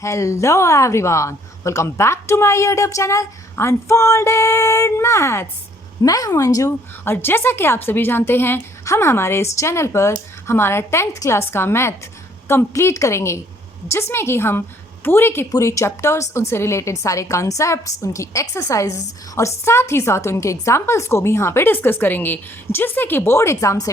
Hello everyone, welcome back to my YouTube channel Unfolded Maths। मैं हूं अंजू और जैसा कि आप सभी जानते हैं हम हमारे इस चैनल पर हमारा 10th क्लास का मैथ कंप्लीट करेंगे, जिसमें कि हम पूरे के पूरे चैप्टर्स, उनसे रिलेटेड सारे कॉन्सेप्ट्स, उनकी एक्सरसाइजेस और साथ ही साथ उनके एग्जाम्पल्स को भी यहाँ पे डिस्कस करेंगे, जिससे कि बोर्ड एग्जाम से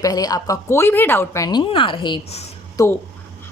पहले आपका कोई भी डाउट पेंडिंग ना रहे। तो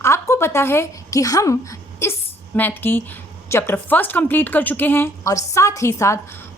आपको पता है कि हम इस मैथ की चैप्टर फर्स्ट कंप्लीट कर चुके हैं और साथ ही साथ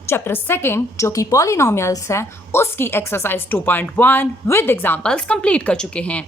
चैप्टर सेकंड जो कि पॉलिनोमियल्स है उसकी एक्सरसाइज 2.1 विद एग्जांपल्स कंप्लीट कर चुके हैं।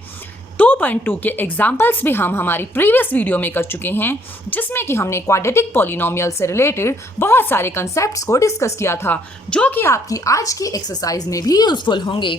2.2 के एग्जांपल्स भी हम हमारी प्रीवियस वीडियो में कर चुके हैं, जिसमें कि हमने क्वाड्रेटिक पॉलिनोमियल से रिलेटेड बहुत सारे कंसेप्ट्स को डिस्कस किया था, जो कि आपकी आज की एक्सरसाइज में भी यूजफुल होंगे।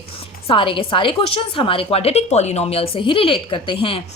सारे के सारे क्वेश्चंस हमारे क्वाड्रेटिक पॉलिनोमियल से ही रिलेट करते हैं।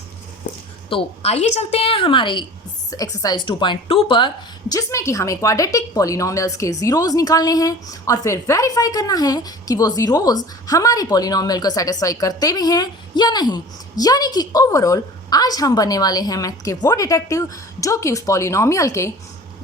तो आइए चलते हैं हमारे एक्सरसाइज 2.2 पर, जिसमें कि हमें क्वाड्रेटिक पॉलिनोमियल्स के जीरोज निकालने हैं और फिर वेरीफाई करना है कि वो जीरोज हमारे पॉलिनोमियल को सेटिस्फाई करते भी हैं या नहीं। यानी कि ओवरऑल आज हम बनने वाले हैं मैथ के वो डिटेक्टिव जो कि उस पॉलिनोमियल के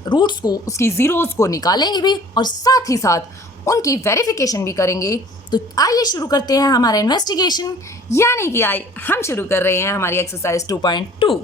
रूट्स को, उसकी जीरोज को निकालेंगे भी और साथ ही साथ उनकी वेरिफिकेशन भी करेंगे। तो आइए शुरू करते हैं हमारा इन्वेस्टिगेशन, यानी कि हम शुरू कर रहे हैं हमारी एक्सरसाइज 2.2।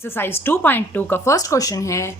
एक्सरसाइज 2.2 का फर्स्ट क्वेश्चन है,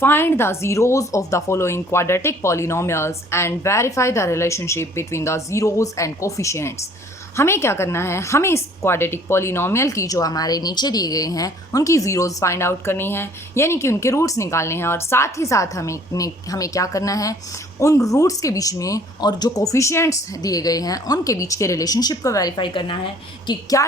find the zeros of the following quadratic polynomials and verify the relationship between the zeros and coefficients. हमें क्या करना है, हमें इस क्वाड्रेटिक पॉलिनोमियल की जो हमारे नीचे दिए गए हैं उनकी जीरोज फाइंड आउट करनी है, यानी कि उनके रूट्स निकालने हैं, और साथ ही साथ हमें क्या करना है, उन रूट्स के बीच में और जो कोफिशिएंट्स दिए गए हैं उनके बीच के रिलेशनशिप को वेरीफाई करना है कि क्या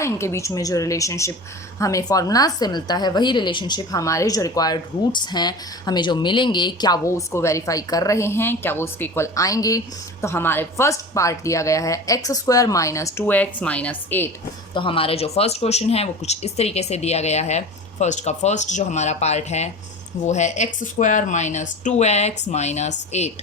इनके बीच में जो रिलेशनशिप हमें फॉर्मूलाज से मिलता है वही रिलेशनशिप हमारे जो रिक्वायर्ड रूट्स हैं हमें जो मिलेंगे, क्या वो उसको वेरीफाई कर रहे हैं, क्या वो उसके इक्वल आएंगे। तो हमारे फर्स्ट पार्ट दिया गया है x² - 2x - 8। तो हमारा जो फर्स्ट क्वेश्चन है वो कुछ इस तरीके से दिया गया है। फर्स्ट जो हमारा पार्ट है वो है x² - 2x - 8।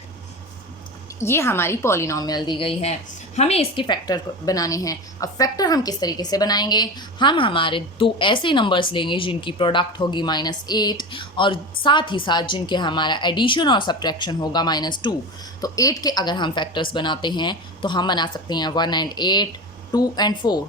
ये हमारी पॉलिनोमियल दी गई है, हमें इसके फैक्टर बनाने हैं। अब फैक्टर हम किस तरीके से बनाएंगे, हम हमारे दो ऐसे नंबर्स लेंगे जिनकी प्रोडक्ट होगी -8 और साथ ही साथ जिनके हमारा एडिशन और सब्ट्रैक्शन होगा -2। तो 8 के अगर हम फैक्टर्स बनाते हैं तो हम बना सकते हैं 1 and 8, 2 and 4।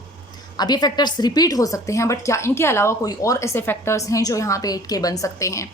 अब ये फैक्टर्स रिपीट हो सकते हैं, बट क्या इनके अलावा कोई और ऐसे फैक्टर्स हैं जो यहाँ पे 8 के बन सकते हैं।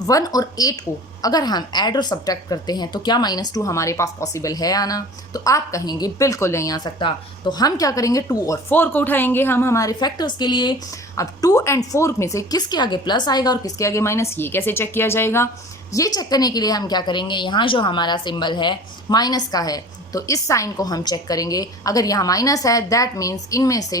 1 और 8 को अगर हम ऐड और सब्ट्रैक्ट करते हैं तो क्या -2 हमारे पास पॉसिबल है आना? तो आप कहेंगे बिल्कुल नहीं आ सकता। तो हम क्या करेंगे, 2 और 4 को उठाएंगे हम हमारे फैक्टर्स के लिए। अब 2 and 4 में से किसके आगे प्लस आएगा और किसके आगे माइनस, ये कैसे चेक किया जाएगा? ये चेक करने के लिए हम क्या करेंगे, यहाँ जो हमारा सिंबल है माइनस का है तो इस साइन को हम चेक करेंगे। अगर यहाँ माइनस है दैट मीन्स इनमें से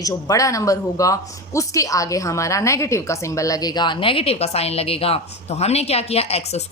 जो बड़ा नंबर होगा उसके आगे हमारा नेगेटिव का सिंबल लगेगा, नेगेटिव का साइन लगेगा। तो हमने क्या किया, x² -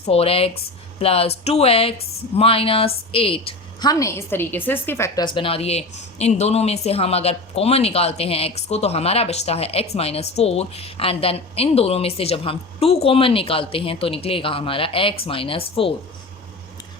4x + 2x - 8। हमने इस तरीके से इसके फैक्टर्स बना दिए। इन दोनों में से हम अगर कॉमन निकालते हैं x को तो हमारा बचता है x - 4, एंड देन इन दोनों में से जब हम 2 कॉमन निकालते हैं तो निकलेगा हमारा x - 4।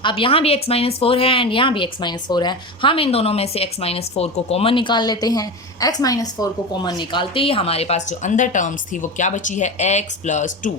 अब यहाँ भी x - 4 है एंड यहाँ भी x - 4 है। हम इन दोनों में से x - 4 को कॉमन निकाल लेते हैं। x - 4 को कॉमन निकालते ही हमारे पास जो अंदर टर्म्स थी वो क्या बची है, x + 2।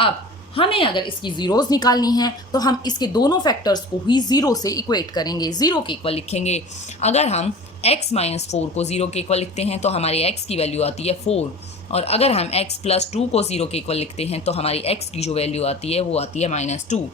अब हमें अगर इसकी जीरोज निकालनी है तो हम इसके दोनों फैक्टर्स को ही 0 से इक्वेट करेंगे, 0 के इक्वल लिखेंगे। अगर हम x - 4 को 0 के इक्वल लिखते हैं तो हमारी x की वैल्यू आती है 4, और अगर हम x + 2 को 0 के इक्वल लिखते हैं तो हमारी x की जो वैल्यू आती है वो आती है -2।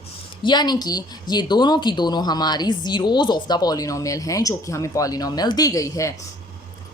यानी कि ये दोनों की दोनों हमारी जीरोज ऑफ द पॉलिनोमियल हैं जो कि हमें पॉलिनोमियल दी गई है।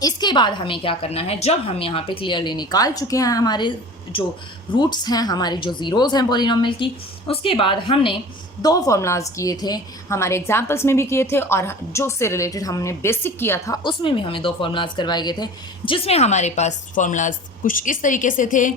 इसके बाद हमें क्या करना है, जब हम यहाँ पे क्लियरली निकाल चुके हैं हमारे जो रूट्स हैं, हमारे जो जीरोज हैं पॉलिनोमियल की, उसके बाद हमने 2 फॉर्मूलाज किए थे, हमारे एग्जाम्पल्स में भी किए थे और जो उससे रिलेटेड हमने बेसिक किया था उसमें भी हमें 2 फॉर्मूलाज करवाए गए थे, जिसमें हमारे पास फॉर्मूलाज कुछ इस तरीके से थे।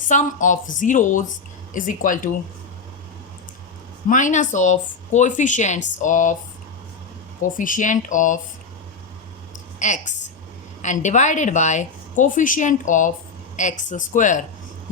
Sum of zeros is equal to minus of coefficient of x and divided by coefficient of x²।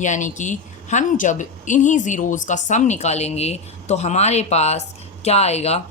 यानी कि हम जब इन्हीं ज़ीरोज़ का सम निकालेंगे तो हमारे पास क्या आएगा,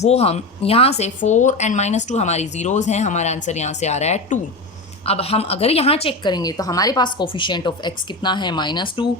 वो हम यहाँ से 4 and -2 हमारी ज़ीरोज़ हैं, हमारा आंसर यहाँ से आ रहा है 2। अब हम अगर यहाँ चेक करेंगे तो हमारे पास कोफिशिएंट ऑफ x कितना है -2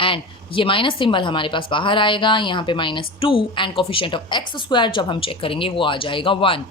एंड ये माइनस सिंबल हमारे पास बाहर आएगा, यहाँ पे -2 and coefficient of x square जब हम चेक करेंगे वो आ जाएगा 1।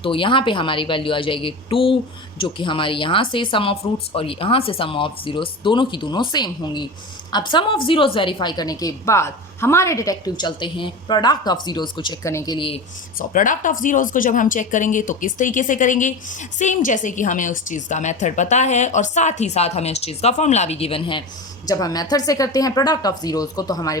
तो यहाँ पे हमारी वैल्यू आ जाएगी 2, जो कि हमारी यहाँ से सम ऑफ रूट्स और यहाँ से सम ऑफ ज़ीरोस दोनों की दोनों सेम होंगी। अब सम ऑफ ज़ीरोस वेरीफाई करने के बाद हमारे डिटेक्टिव चलते हैं प्रोडक्ट ऑफ ज़ीरोस को चेक करने के लिए। सो प्रोडक्ट ऑफ ज़ीरोस को जब हम चेक करेंगे तो किस तरीके से करेंगे, सेम जैसे कि हमें उस चीज़ का मेथड पता है और साथ ही साथ हमें उस चीज़ का फॉर्मूला भी गिवन है। जब हम मेथड से करते हैं प्रोडक्ट ऑफ ज़ीरोस को तो हमारे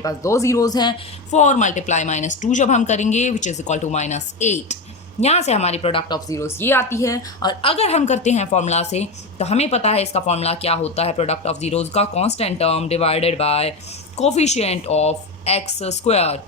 पास 2 ज़ीरोज़ हैं। 4 मल्टीप्लाई -2 जब हम करेंगे विच इज़ इक्वल टू -8, यहाँ से हमारी प्रोडक्ट ऑफ ज़ीरोस ये आती है। और अगर हम करते हैं फॉर्मूला से तो हमें पता है इसका फॉर्मूला क्या होता है, प्रोडक्ट ऑफ ज़ीरोस का constant term divided by coefficient of x square,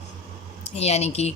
यानी कि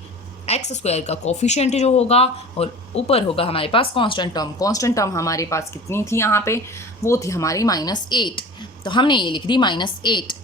x स्क्वायर का कोफिशिएंट जो होगा और ऊपर होगा हमारे पास कांस्टेंट टर्म। कांस्टेंट टर्म हमारे पास कितनी थी यहाँ पे, वो थी हमारी -8, तो हमने ये लिख दी -8।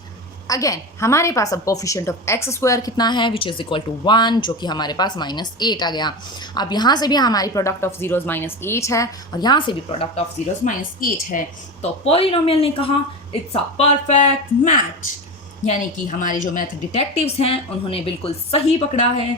अगेन हमारे पास अब कोफिशिएंट ऑफ x स्क्वायर कितना है विच इज़ इक्वल टू 1, जो कि हमारे पास -8 आ गया। अब यहाँ से भी हमारी प्रोडक्ट ऑफ ज़ीरोस -8 है और यहाँ से भी प्रोडक्ट ऑफ ज़ीरोस -8 है। तो पॉलिनोमियल ने कहा इट्स अ परफेक्ट मैच, यानी कि हमारे जो मैथ डिटेक्टिव्स हैं उन्होंने बिल्कुल सही पकड़ा है।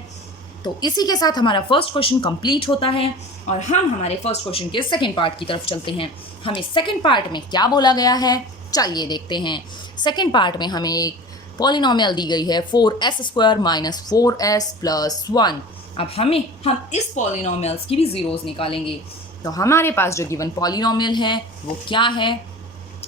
तो इसी के साथ हमारा फर्स्ट क्वेश्चन कंप्लीट होता है और हम हमारे फर्स्ट क्वेश्चन के सेकंड पार्ट की तरफ चलते हैं। हमें सेकंड पार्ट में क्या बोला गया है, चलिए देखते हैं। सेकंड पार्ट में हमें एक पॉलिनोमियल दी गई है 4s square minus 4s plus 1। अब हम इस पॉलिनोमियल्स की भी ज़ीरोज़ निकालेंगे। तो हमारे पास जो गिवन पॉलिनोमियल है वो क्या है,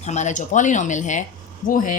हमारा जो पॉलिनोमियल है वो है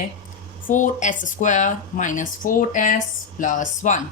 4s square minus 4s plus 1।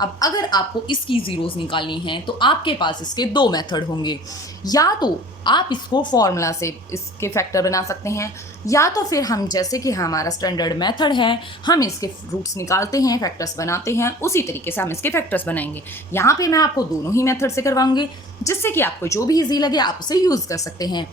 अब अगर आपको इसकी ज़ीरोज़ निकालनी है तो आपके पास इसके 2 मेथड होंगे। या तो आप इसको फॉर्मूला से इसके फैक्टर बना सकते हैं, या तो फिर हम जैसे कि हमारा स्टैंडर्ड मेथड है हम इसके रूट्स निकालते हैं, फैक्टर्स बनाते हैं, उसी तरीके से हम इसके फैक्टर्स बनाएंगे। यहाँ पे मैं आपको दोनों ही मेथड से करवाऊंगी, जिससे कि आपको जो भी ईजी लगे आप उसे यूज़ कर सकते हैं।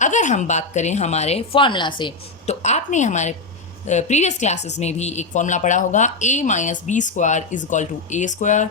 अगर हम बात करें हमारे फॉर्मूला से तो आपने हमारे प्रीवियस क्लासेस में भी एक फॉर्मूला पढ़ा होगा, a minus b square is equal to a square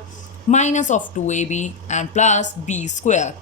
minus of 2ab and plus b square.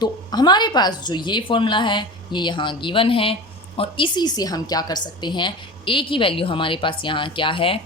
तो हमारे पास जो ये फॉर्मूला है ये यहाँ गिवन है और इसी से हम क्या कर सकते हैं, a की वैल्यू हमारे पास यहाँ क्या है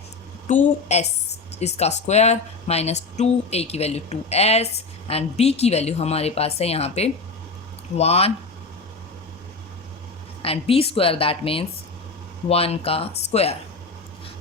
2s इसका स्क्वायर माइनस 2a की वैल्यू 2s एंड b की वैल्यू हमारे पास है यहाँ पे 1 and b square that means 1 का स्क्वायर।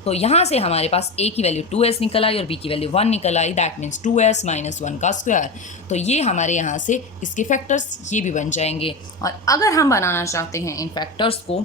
तो यहाँ से हमारे पास a की वैल्यू 2s निकल आई और b की वैल्यू 1 निकल आई, दैट मीन्स 2s माइनस 1 का स्क्वायर। तो ये हमारे यहाँ से इसके फैक्टर्स ये भी बन जाएंगे। और अगर हम बनाना चाहते हैं इन फैक्टर्स को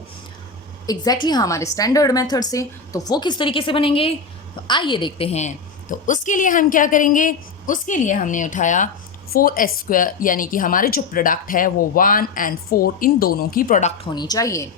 एग्जैक्टली हमारे स्टैंडर्ड मेथड से तो वो किस तरीके से बनेंगे, तो आइए देखते हैं। तो उसके लिए हम क्या करेंगे, उसके लिए हमने उठाया 4s स्क्वायर, यानी कि हमारे जो प्रोडक्ट है वो 1 एंड 4 इन दोनों की प्रोडक्ट होनी चाहिए।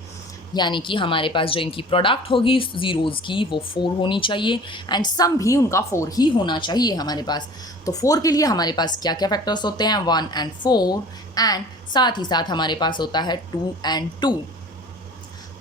यानी कि हमारे पास जो इनकी प्रोडक्ट होगी ज़ीरोज़ की वो 4 होनी चाहिए एंड सम भी उनका 4 ही होना चाहिए हमारे पास। तो 4 के लिए हमारे पास क्या क्या फैक्टर्स होते हैं, 1 एंड 4 एंड साथ ही साथ हमारे पास होता है 2 एंड 2।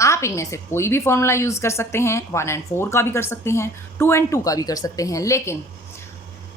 आप इनमें से कोई भी फॉर्मूला यूज़ कर सकते हैं, 1 एंड 4 का भी कर सकते हैं, 2 एंड 2 का भी कर सकते हैं। लेकिन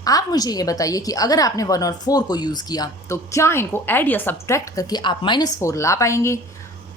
आप मुझे ये बताइए कि अगर आपने 1 और 4 को यूज़ किया तो क्या इनको ऐड या सब्ट्रैक्ट करके आप -4 ला पाएंगे।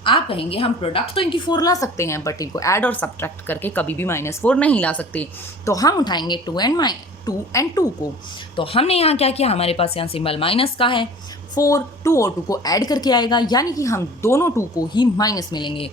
आप कहेंगे हम प्रोडक्ट तो इनकी 4 ला सकते हैं बट इनको ऐड और सब्ट्रैक्ट करके कभी भी -4 नहीं ला सकते। तो हम उठाएंगे 2 एंड 2 को। तो हमने यहाँ क्या किया, हमारे पास यहाँ सिंबल माइनस का है, 4 2 और 2 को ऐड करके आएगा, यानी कि हम दोनों 2 को ही माइनस मिलेंगे।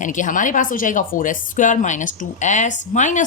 यानी कि हमारे पास हो जाएगा 4s square minus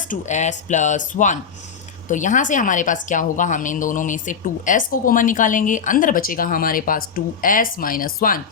2s plus 1। तो यहाँ से हमारे पास क्या होगा, हम इन दोनों में से 2s को कॉमन निकालेंगे, अंदर बचेगा हमारे पास 2s माइनस 1।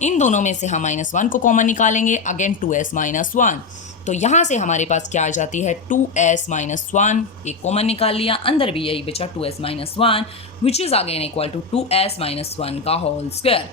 इन दोनों में से हम -1 को कॉमन निकालेंगे, अगेन 2s माइनस 1। तो यहाँ से हमारे पास क्या आ जाती है 2s माइनस 1, एक कॉमन निकाल लिया, अंदर भी यही बचा 2s minus 1 which is again equal to 2s minus 1 का होल स्क्वायर।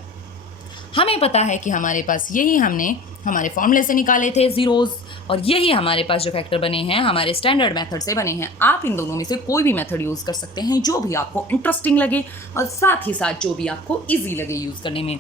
हमें पता है कि हमारे पास यही हमने हमारे फॉर्मूले से निकाले थे ज़ीरोज़ और यही हमारे पास जो फैक्टर बने हैं हमारे स्टैंडर्ड मेथड से बने हैं। आप इन दोनों में से कोई भी मेथड यूज़ कर सकते हैं जो भी आपको इंटरेस्टिंग लगे और साथ ही साथ जो भी आपको ईजी लगे यूज़ करने में।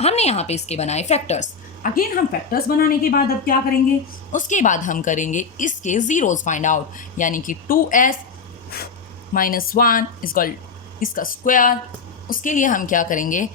हमने यहाँ पे इसके बनाए फैक्टर्स। अगेन हम फैक्टर्स बनाने के बाद अब क्या करेंगे, उसके बाद हम करेंगे इसके ज़ीरोज़ फाइंड आउट, यानी कि 2s माइनस 1 इसका स्क्वायर। उसके लिए हम क्या करेंगे,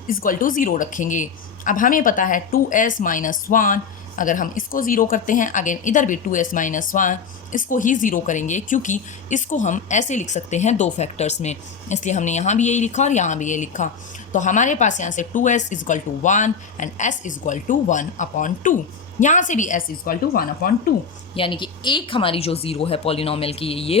इक्वल टू 0 रखेंगे। अब हमें पता है 2s माइनस 1, अगर हम इसको 0 करते हैं, अगेन इधर भी 2s माइनस 1, इसको ही 0 करेंगे क्योंकि इसको हम ऐसे लिख सकते हैं 2 फैक्टर्स में, इसलिए हमने यहाँ भी यही लिखा और यहाँ भी यही लिखा। तो हमारे पास यहाँ से 2s equal to 1 and s equal to 1/2, यहाँ से भी s इक्वल टू 1/2, यानी कि एक हमारी जो 0 है पॉलिनोमियल की ये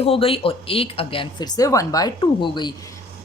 हो गई और एक अगेन फिर से 1/2 हो गई।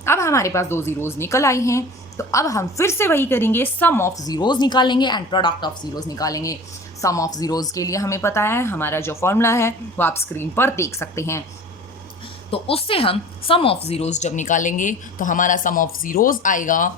अब हमारे पास 2 ज़ीरोज़ निकल आई हैं, तो अब हम फिर से वही करेंगे, सम ऑफ ज़ीरोज़ निकालेंगे एंड प्रोडक्ट ऑफ ज़ीरोज़ निकालेंगे। सम ऑफ ज़ीरोज़ के लिए हमें पता है हमारा जो फॉर्मूला है वो आप स्क्रीन पर देख सकते हैं। तो उससे हम सम ऑफ ज़ीरोज़ जब निकालेंगे तो हमारा सम ऑफ ज़ीरोज़ आएगा,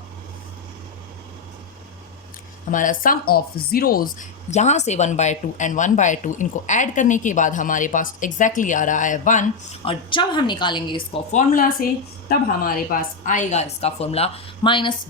हमारा सम ऑफ ज़ीरोज़ यहाँ से 1/2 एंड 1/2 इनको ऐड करने के बाद हमारे पास एग्जैक्टली आ रहा है 1, और जब हम निकालेंगे इसको फॉर्मूला से तब हमारे पास आएगा इसका फॉर्मूला माइनस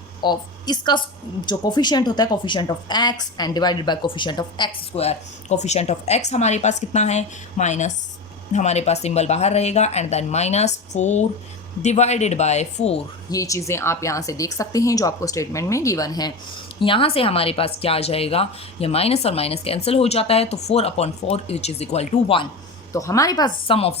ऑफ इसका जो कोफिशिएंट होता है coefficient of x and divided by coefficient of x square. Coefficient of x हमारे पास कितना है, माइनस, हमारे पास सिंबल बाहर रहेगा एंड देन -4 डिवाइडेड बाय 4। ये चीज़ें आप यहाँ से देख सकते हैं जो आपको स्टेटमेंट में गिवन है। यहाँ से हमारे पास क्या आ जाएगा, ये माइनस और माइनस कैंसिल हो जाता है, तो 4/4 विच इज़ इक्वल टू 1। तो हमारे पास सम ऑफ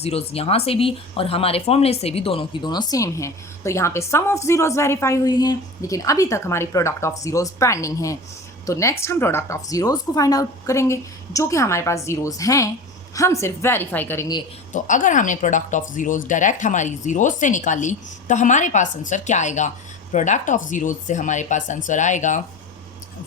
ज़ीरोज़ यहाँ से भी और हमारे फॉर्मूले से भी दोनों की दोनों सेम हैं। तो यहाँ पे सम ऑफ ज़ीरोज़ वेरीफाई हुई हैं, लेकिन अभी तक हमारी प्रोडक्ट ऑफ ज़ीरोज़ पेंडिंग हैं। तो नेक्स्ट हम प्रोडक्ट ऑफ ज़ीरोज़ को फाइंड आउट करेंगे, जो कि हमारे पास ज़ीरोज़ हैं, हम सिर्फ वेरीफाई करेंगे। तो अगर हमने प्रोडक्ट ऑफ ज़ीरोज़ डायरेक्ट हमारी ज़ीरोज़ से निकाली तो हमारे पास आंसर क्या आएगा, प्रोडक्ट ऑफ ज़ीरोज़ से हमारे पास आंसर आएगा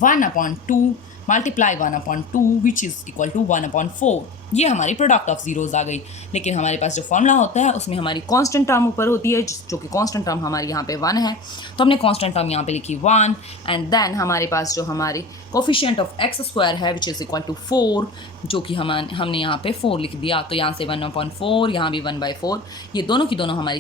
1/2 multiply 1/2 which is equal to 1/4। ये हमारी प्रोडक्ट ऑफ ज़ीरोज़ आ गई। लेकिन हमारे पास जो फॉर्मूला होता है उसमें हमारी कांस्टेंट टर्म ऊपर होती है, जो कि कांस्टेंट टर्म हमारी यहाँ पे 1 है, तो हमने कांस्टेंट टर्म यहाँ पे लिखी 1 एंड देन हमारे पास जो हमारी कोफिशिएंट ऑफ x स्क्वायर है विच इज़ इक्वल टू 4, जो कि हमने यहाँ पे 4 लिख दिया। तो यहाँ से 1/4, यहाँ भी 1/4, ये दोनों की दोनों हमारी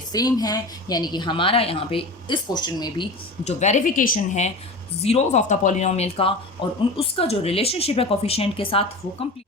सेम है, यानी कि हमारा यहाँ पे इस क्वेश्चन में भी जो वेरिफिकेशन है ज़ीरोज़ ऑफ द पॉलिनोमियल का और उसका जो रिलेशनशिप है कोफिशिएंट के साथ वो कंप्लीट।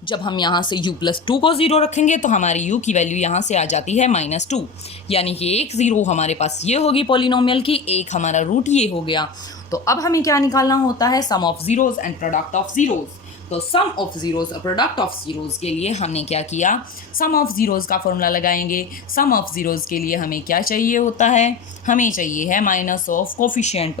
जब हम यहाँ से u+2 को 0 रखेंगे तो हमारी u की वैल्यू यहाँ से आ जाती है -2, यानी कि एक 0 हमारे पास ये होगी पॉलिनोमियल की, एक हमारा रूट ये हो गया। तो अब हमें क्या निकालना होता है, sum of zeros and product of zeros. तो सम ऑफ ज़ीरोज़ और प्रोडक्ट ऑफ ज़ीरोज़ के लिए हमने क्या किया, सम ऑफ ज़ीरोज़ का फॉर्मूला लगाएंगे। सम ऑफ ज़ीरोज़ के लिए हमें क्या चाहिए होता है, हमें चाहिए है माइनस ऑफ कोफिशिएंट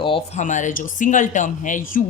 ऑफ हमारे जो सिंगल टर्म है u,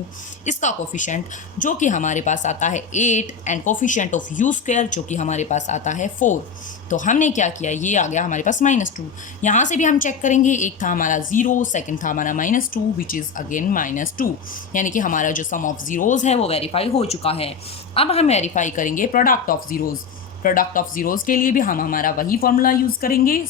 इसका कोफिशिएंट जो कि हमारे पास आता है 8 and coefficient of u square जो कि हमारे पास आता है 4। तो हमने क्या किया, ये आ गया हमारे पास -2। यहाँ से भी हम चेक करेंगे, एक था हमारा 0, सेकंड था हमारा -2 विच इज़ अगेन -2, यानी कि हमारा जो सम ऑफ ज़ीरोज़ है वो वेरीफाई हो चुका है। अब हम वेरीफाई करेंगे product of zeros. Product of zeros के लिए भी हम हमारा वही फॉर्मूला यूज़ करेंगे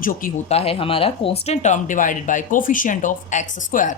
जो कि होता है हमारा constant term divided by coefficient of x square,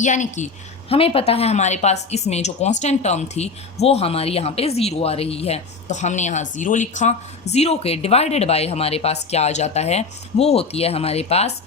यानी कि हमें पता है हमारे पास इसमें जो कांस्टेंट टर्म थी वो हमारी यहाँ पे 0 आ रही है, तो हमने यहाँ 0 लिखा। 0 के डिवाइडेड बाय हमारे पास क्या आ जाता है, वो होती है हमारे पास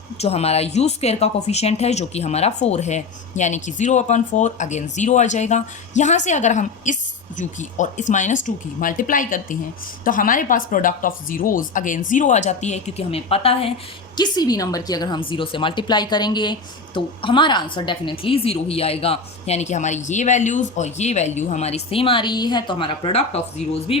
जो हमारा u स्क्वायर का कोफिशिएंट है जो कि हमारा 4 है, यानी कि 0/4 अगेन 0 आ जाएगा। यहाँ से अगर हम इस u की और इस -2 की मल्टीप्लाई करते हैं तो हमारे पास प्रोडक्ट ऑफ ज़ीरोज़ अगेन 0 आ जाती है, क्योंकि हमें पता है किसी भी नंबर की अगर हम 0 से मल्टीप्लाई करेंगे तो हमारा आंसर डेफिनेटली 0 ही आएगा, यानी कि हमारी ये वैल्यूज़ और ये वैल्यू हमारी सेम आ रही है। तो हमारा प्रोडक्ट ऑफ ज़ीरोज़ भी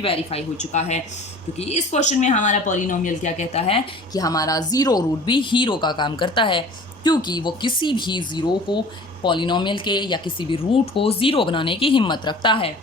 वेरीफाई हो चुका है, क्योंकि इस क्वेश्चन में हमारा पॉलिनोमियल क्या कहता है कि हमारा 0 रूट भी हीरो का काम करता है, क्योंकि वो किसी भी 0 को पॉलिनोमियल के या किसी भी रूट को 0 बनाने की हिम्मत रखता है।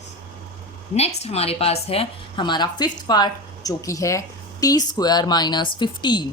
नेक्स्ट हमारे पास है हमारा 5th पार्ट जो कि है t² - 15।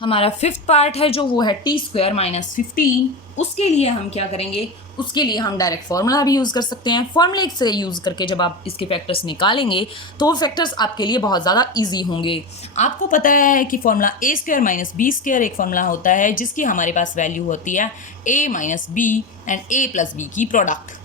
हमारा 5th पार्ट है जो वो है t² - 15। उसके लिए हम क्या करेंगे, उसके लिए हम डायरेक्ट फार्मूला भी यूज़ कर सकते हैं। फार्मूले से यूज़ करके जब आप इसके फैक्टर्स निकालेंगे तो वो फैक्टर्स आपके लिए बहुत ज़्यादा इजी होंगे। आपको पता है कि फार्मूला a² - b² एक फार्मूला होता है जिसकी हमारे पास वैल्यू होती है a - b and a + b की प्रोडक्ट।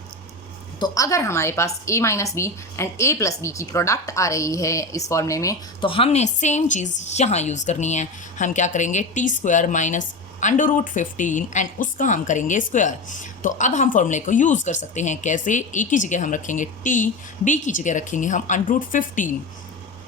तो अगर हमारे पास a - b and a + b की प्रोडक्ट आ रही है इस फॉर्मूले में, तो हमने सेम चीज़ यहाँ यूज़ करनी है। हम क्या करेंगे, t² - √15 एंड उसका हम करेंगे स्क्वायर। तो अब हम फॉर्मूले को यूज़ कर सकते हैं। कैसे, a की जगह हम रखेंगे t, b की जगह रखेंगे हम √15।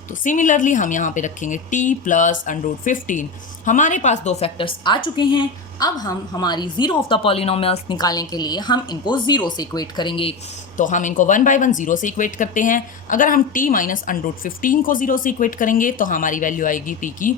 तो सिमिलरली हम यहाँ पे रखेंगे t प्लस √15। हमारे पास दो फैक्टर्स आ चुके हैं। अब हम हमारी जीरो ऑफ द पॉलिनोमियल्स निकालने के लिए हम इनको जीरो से इक्वेट करेंगे। तो हम इनको 1 बाय 1 जीरो से इक्वेट करते हैं। अगर हम t माइनस √15 को जीरो से इक्वेट करेंगे तो हमारी वैल्यू आएगी t की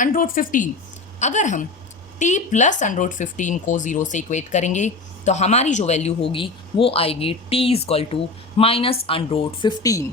√15। अगर हम t प्लस √15 को जीरो से इक्वेट करेंगे तो हमारी जो वैल्यू होगी वो आएगी t इक्वल टू माइनस √15।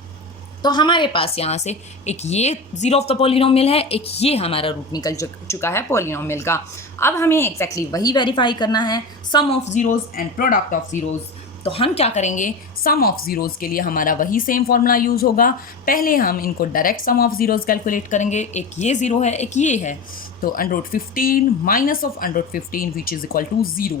तो हमारे पास यहाँ से एक ये जीरो ऑफ द पॉलिनोमियल है, एक ये हमारा रूट निकल चुका है पॉलिनोमियल का। अब हमें एक्जैक्टली वही वेरीफाई करना है, sum of zeros and product of zeros. तो हम क्या करेंगे, सम ऑफ जीरोज के लिए हमारा वही सेम फॉर्मूला यूज़ होगा। पहले हम इनको direct sum of zeros calculate करेंगे। एक ये जीरो है, एक ये है, तो √15 minus of √15 which is equal to 0।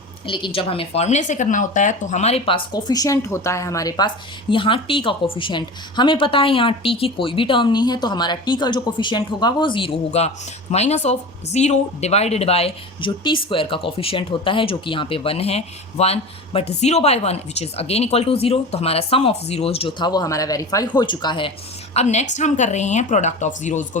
लेकिन जब हमें फॉर्मूले से करना होता है तो हमारे पास कोफिशिएंट होता है, हमारे पास यहाँ t का कोफिशिएंट। हमें पता है यहाँ t की कोई भी टर्म नहीं है, तो हमारा t का जो कोफिशिएंट होगा वो 0 होगा। माइनस ऑफ 0 डिवाइडेड बाय जो t स्क्वायर का कोफिशिएंट होता है जो कि यहाँ पे 1 है, 1 but 0 by 1 which is again equal to 0। तो हमारा सम ऑफ जीरोज़ जो था वो हमारा वेरीफाई हो चुका है। अब नेक्स्ट हम कर रहे हैं प्रोडक्ट ऑफ जीरोज़ को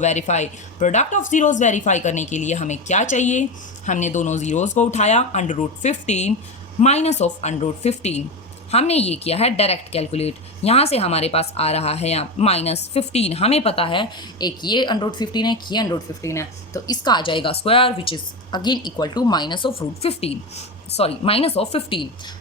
verify. Product of zeros verify करने के लिए हमें क्या चाहिए, हमने दोनों जीरोज़ को उठाया, √15 माइनस ऑफ √15। हमने ये किया है डायरेक्ट कैलकुलेट। यहाँ से हमारे पास आ रहा है यहाँ -15। हमें पता है एक ये √15 है, एक ये √15 है, तो इसका आ जाएगा square which is again equal to minus of √15।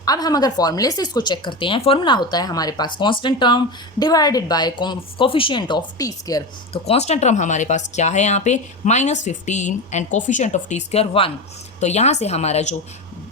अब हम अगर फॉर्मूले से इसको चेक करते हैं, फॉर्मूला होता है हमारे पास constant term divided by coefficient of t square. तो कांस्टेंट टर्म हमारे पास क्या है यहाँ पे -15 and coefficient of t square 1। तो यहाँ से हमारा जो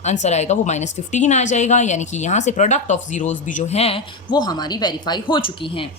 आंसर आएगा वो -15 आ जाएगा, यानी कि यहाँ से प्रोडक्ट ऑफ जीरोज़ भी जो हैं वो हमारी वेरीफाई हो चुकी हैं।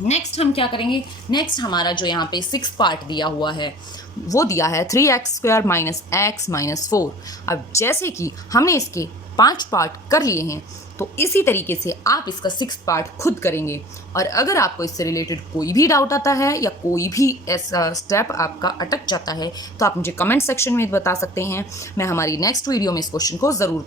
नेक्स्ट हम क्या करेंगे, नेक्स्ट हमारा जो यहाँ पे 6th पार्ट दिया हुआ है वो दिया है 3x² माइनस x माइनस 4। अब जैसे कि हमने इसके 5 पार्ट कर लिए हैं तो इसी तरीके से आप इसका 6th पार्ट खुद करेंगे। और अगर आपको इससे रिलेटेड कोई भी डाउट आता है या कोई भी ऐसा स्टेप आपका अटक जाता है तो आप मुझे कमेंट सेक्शन में बता सकते हैं। मैं हमारी नेक्स्ट वीडियो में इस क्वेश्चन को ज़रूर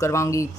करवाऊंगी।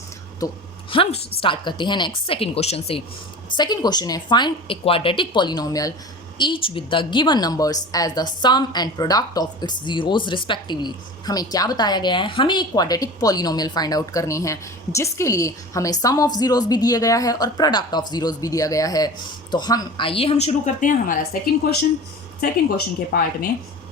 तो हम स्टार्ट करते हैं नेक्स्ट सेकेंड क्वेश्चन से। सेकेंड क्वेश्चन है, find a quadratic polynomial each with the given numbers as the sum and product of its zeros respectively। हमें क्या बताया गया है, हमें एक क्वाड्रेटिक पॉलिनोमियल फाइंड आउट करनी है जिसके लिए हमें सम ऑफ जीरोज़ भी दिया गया है और प्रोडक्ट ऑफ जीरोज़ भी दिया गया है। तो हम शुरू करते हैं हमारा सेकंड क्वेश्चन के पार्ट में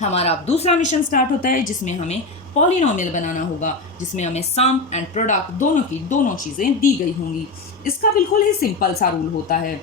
हमारा अब दूसरा मिशन स्टार्ट होता है जिसमें हमें पॉलिनोमियल बनाना होगा, जिसमें हमें सम एंड प्रोडक्ट दोनों चीज़ें दी गई होंगी। इसका बिल्कुल ही सिंपल सा रूल होता है।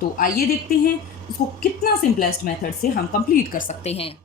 तो आइए देखते हैं इसको कितना सिंपलेस्ट मेथड से हम कंप्लीट कर सकते हैं।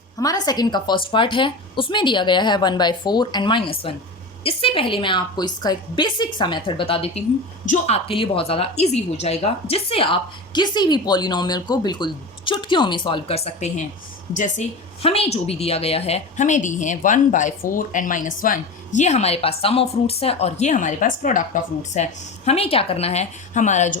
हमारा सेकंड का फर्स्ट पार्ट है, उसमें दिया गया है 1/4 एंड -1। इससे पहले मैं आपको इसका एक बेसिक सा मेथड बता देती हूँ जो आपके लिए बहुत ज़्यादा इजी हो जाएगा, जिससे आप किसी भी पॉलिनोमियल को बिल्कुल चुटकियों में सॉल्व कर सकते हैं। जैसे हमें जो भी दिया गया है, हमें दी है 1/4 एंड -1। ये हमारे पास सम ऑफ रूट्स है और ये हमारे पास प्रोडक्ट ऑफ रूट्स है। हमें क्या करना है, हमारा जो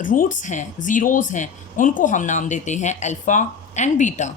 रूट्स हैं, ज़ीरोज़ हैं, उनको हम नाम देते हैं अल्फ़ा एंड बीटा।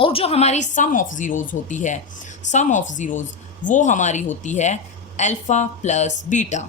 और जो हमारी सम ऑफ ज़ीरोज़ होती है, सम ऑफ ज़ीरोज़ वो हमारी होती है अल्फ़ा प्लस बीटा।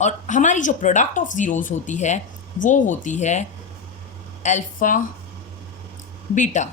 और हमारी जो प्रोडक्ट ऑफ ज़ीरोज़ होती है वो होती है अल्फ़ा बीटा।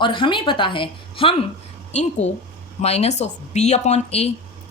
और हमें पता है हम इनको -b/a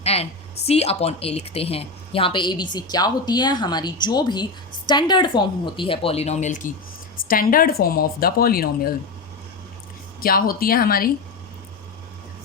एंड c/a लिखते हैं। यहाँ पे ABC क्या होती है, हमारी जो भी स्टैंडर्ड फॉर्म होती है पॉलिनोमियल की, standard form of the polynomial क्या होती है, हमारी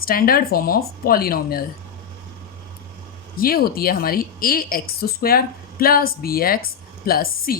स्टैंडर्ड फॉर्म ऑफ पॉलिनोमियल ये होती है हमारी ax² + bx + c।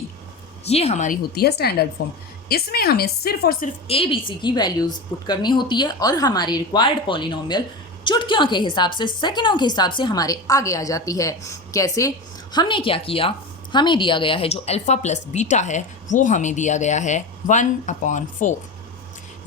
ये हमारी होती है स्टैंडर्ड फॉर्म। इसमें हमें सिर्फ और सिर्फ ABC की वैल्यूज़ पुट करनी होती है और हमारी रिक्वायर्ड पॉलिनोमियल चुटकियों के हिसाब से, सेकंडों के हिसाब से हमारे आगे आ जाती है। कैसे, हमने क्या किया, हमें दिया गया है जो अल्फ़ा प्लस बीटा है वो हमें दिया गया है 1/4,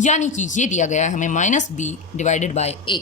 यानी कि ये दिया गया है हमें -b/a।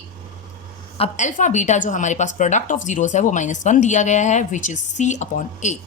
अब अल्फ़ा बीटा जो हमारे पास प्रोडक्ट ऑफ जीरोज़ है वो -1 दिया गया है विच इज़ c/a।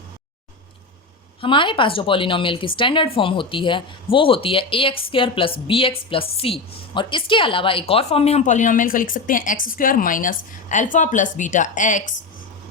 हमारे पास जो पॉलिनोमियल की स्टैंडर्ड फॉर्म होती है वो होती है ax² + bx + c। और इसके अलावा एक और फॉर्म में हम पॉलिनोमियल का लिख सकते हैं x² - alpha + beta x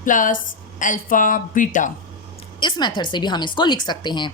+ alpha beta. इस मेथड से भी हम इसको लिख सकते हैं।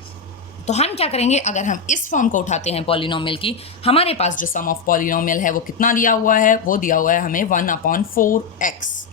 तो हम क्या करेंगे, अगर हम इस फॉर्म को उठाते हैं पॉलिनोमियल की, हमारे पास जो सम ऑफ पॉलिनोमियल है वो कितना दिया हुआ है, वो दिया हुआ है हमें 1/4x,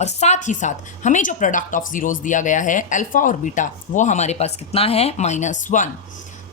और साथ ही साथ हमें जो प्रोडक्ट ऑफ जीरोस दिया गया है अल्फा और बीटा, वो हमारे पास कितना है -1।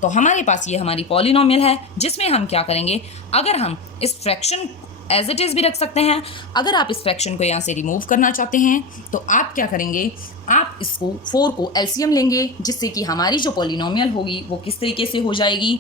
तो हमारे पास ये हमारी पॉलिनोमियल है जिसमें हम क्या करेंगे, अगर हम इस फ्रैक्शन एज इट इज़ भी रख सकते हैं, अगर आप इस फ्रैक्शन को यहाँ से रिमूव करना चाहते हैं तो आप क्या करेंगे, आप इसको 4 को एलसीएम लेंगे, जिससे कि हमारी जो पॉलिनोमियल होगी वो किस तरीके से हो जाएगी,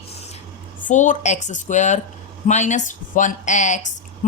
4x² - 1x -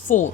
4,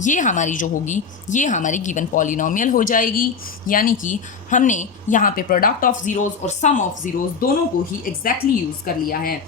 ये हमारी जो होगी ये हमारी गिवन पॉलिनोमियल हो जाएगी। यानी कि हमने यहाँ पे प्रोडक्ट ऑफ जीरोस और सम ऑफ जीरोस दोनों को ही एग्जैक्टली यूज़ कर लिया है।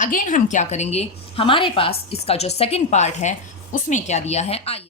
अगेन हम क्या करेंगे, हमारे पास इसका जो सेकंड पार्ट है उसमें क्या दिया है, आइए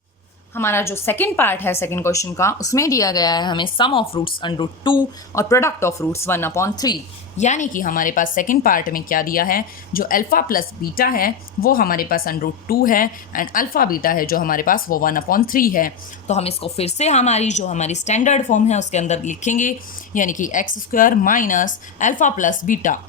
हमारा जो सेकंड पार्ट है सेकंड क्वेश्चन का, उसमें दिया गया है हमें सम ऑफ रूट्स √2 और प्रोडक्ट ऑफ रूट्स 1/3। यानी कि हमारे पास सेकंड पार्ट में क्या दिया है, जो अल्फ़ा प्लस बीटा है वो हमारे पास √2 है, एंड अल्फ़ा बीटा है जो हमारे पास वो 1/3 है। तो हम इसको फिर से हमारी स्टैंडर्ड फॉर्म है उसके अंदर लिखेंगे, यानी कि x² minus alpha plus beta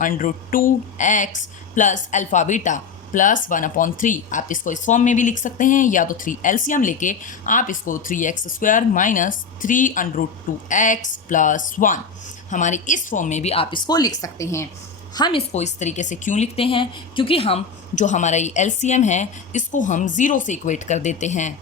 √2x plus alpha beta plus 1/3। आप इसको इस फॉर्म में भी लिख सकते हैं, या तो 3 एलसीएम लेके आप इसको 3x² माइनस 3√2x प्लस 1, हमारी इस फॉर्म में भी आप इसको लिख सकते हैं। हम इसको इस तरीके से क्यों लिखते हैं, क्योंकि हम जो हमारा ये एलसीएम है इसको हम 0 से इक्वेट कर देते हैं,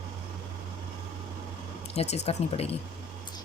यह चीज़ करनी पड़ेगी।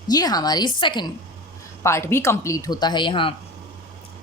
ये हमारी सेकंड पार्ट भी कंप्लीट होता है यहाँ।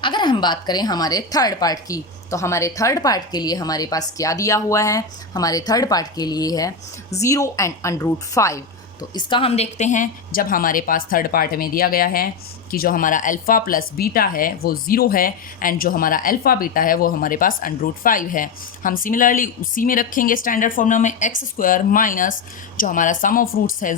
अगर हम बात करें हमारे थर्ड पार्ट की, तो हमारे थर्ड पार्ट के लिए हमारे पास क्या दिया हुआ है, हमारे थर्ड पार्ट के लिए है 0 एंड √5। तो इसका हम देखते हैं, जब हमारे पास थर्ड पार्ट में दिया गया है कि जो हमारा अल्फ़ा प्लस बीटा है वो 0 है, एंड जो हमारा अल्फ़ा बीटा है वो हमारे पास √5 है। हम सिमिलरली उसी में रखेंगे स्टैंडर्ड फॉर्मूला में x² माइनस जो हमारा सम ऑफ रूट्स है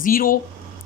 0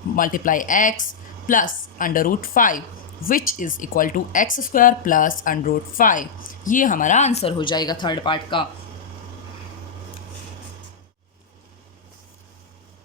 × x plus √5 which is equal to x² plus √5। ये हमारा आंसर हो जाएगा थर्ड पार्ट का।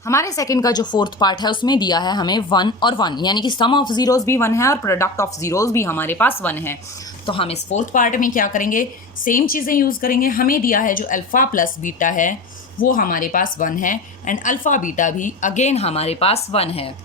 हमारे सेकंड का जो फोर्थ पार्ट है उसमें दिया है हमें 1 और 1, यानी कि सम ऑफ जीरोस भी 1 है और प्रोडक्ट ऑफ जीरोस भी हमारे पास 1 है। तो हम इस फोर्थ पार्ट में क्या करेंगे, सेम चीज़ें यूज़ करेंगे। हमें दिया है जो अल्फ़ा प्लस बीटा है वो हमारे पास 1 है, एंड अल्फ़ा बीटा भी अगेन हमारे पास 1 है।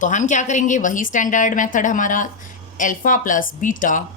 तो हम क्या करेंगे, वही स्टैंडर्ड मेथड हमारा alpha plus beta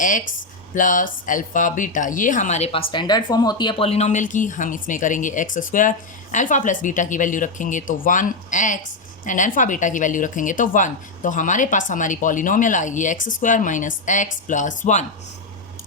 x plus alpha beta, ये हमारे पास स्टैंडर्ड फॉर्म होती है पॉलिनोमियल की। हम इसमें करेंगे x², अल्फ़ा प्लस बीटा की वैल्यू रखेंगे तो 1x, एंड अल्फ़ा बीटा की वैल्यू रखेंगे तो 1। तो हमारे पास हमारी पॉलिनोमियल आएगी x² माइनस x प्लस 1।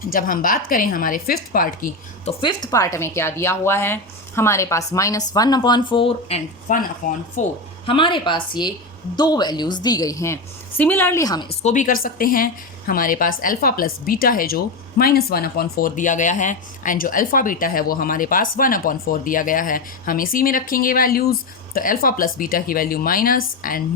जब हम बात करें हमारे फिफ्थ पार्ट की, तो फिफ्थ पार्ट में क्या दिया हुआ है, हमारे पास -1/4 एंड 1/4, हमारे पास ये दो वैल्यूज़ दी गई हैं। सिमिलरली हम इसको भी कर सकते हैं। हमारे पास अल्फ़ा प्लस बीटा है जो -1/4 दिया गया है, एंड जो अल्फ़ा बीटा है वो हमारे पास 1/4 दिया गया है। हम इसी में रखेंगे वैल्यूज़, तो अल्फ़ा प्लस बीटा की value minus and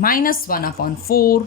-1/4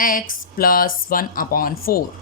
x plus 1/4।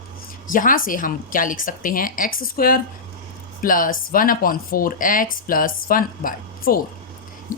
यहाँ से हम क्या लिख सकते हैं, x² प्लस 1/4x प्लस 1/4।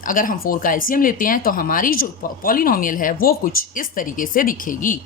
अगर हम 4 का एलसीएम लेते हैं तो हमारी जो पॉलिनोमियल है वो कुछ इस तरीके से दिखेगी।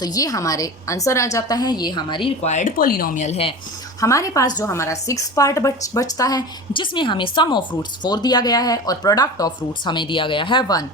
तो ये हमारे आंसर आ जाता है, ये हमारी रिक्वायर्ड पॉलिनोमियल है। हमारे पास जो हमारा 6 पार्ट बचता है, जिसमें हमें सम ऑफ रूट्स 4 दिया गया है और प्रोडक्ट ऑफ रूट्स हमें दिया गया है 1।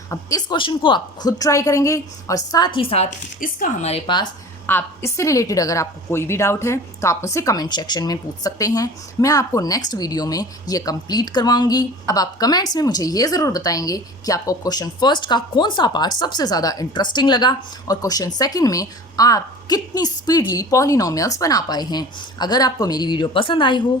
अब इस क्वेश्चन को आप खुद ट्राई करेंगे, और साथ ही साथ इसका हमारे पास आप इससे रिलेटेड अगर आपको कोई भी डाउट है तो आप मुझसे कमेंट सेक्शन में पूछ सकते हैं। मैं आपको नेक्स्ट वीडियो में ये कंप्लीट करवाऊंगी। अब आप कमेंट्स में मुझे ये ज़रूर बताएंगे कि आपको क्वेश्चन फर्स्ट का कौन सा पार्ट सबसे ज़्यादा इंटरेस्टिंग लगा, और क्वेश्चन सेकंड में आप कितनी स्पीडली पॉलिनोमियल्स बना पाए हैं। अगर आपको मेरी वीडियो पसंद आई हो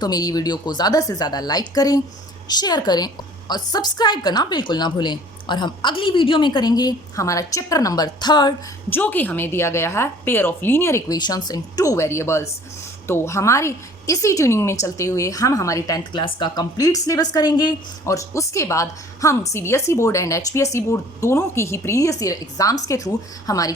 तो मेरी वीडियो को ज़्यादा से ज़्यादा लाइक करें, शेयर करें और सब्सक्राइब करना बिल्कुल ना भूलें। और हम अगली वीडियो में करेंगे हमारा चैप्टर नंबर 3, जो कि हमें दिया गया है pair of linear equations in 2 variables. तो हमारी इसी ट्यूनिंग में चलते हुए हम हमारी 10th क्लास का कंप्लीट सिलेबस करेंगे, और उसके बाद हम CBSE board and HPSE board दोनों की ही प्रीवियस ईयर एग्जाम्स के थ्रू हमारी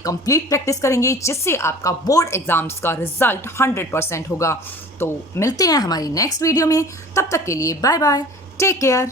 कंप्लीट प्रैक्टिस करेंगे, जिससे आपका बोर्ड एग्जाम्स का रिजल्ट 100% होगा। तो मिलते हैं हमारी नेक्स्ट वीडियो में, तब तक के लिए बाय बाय, टेक केयर।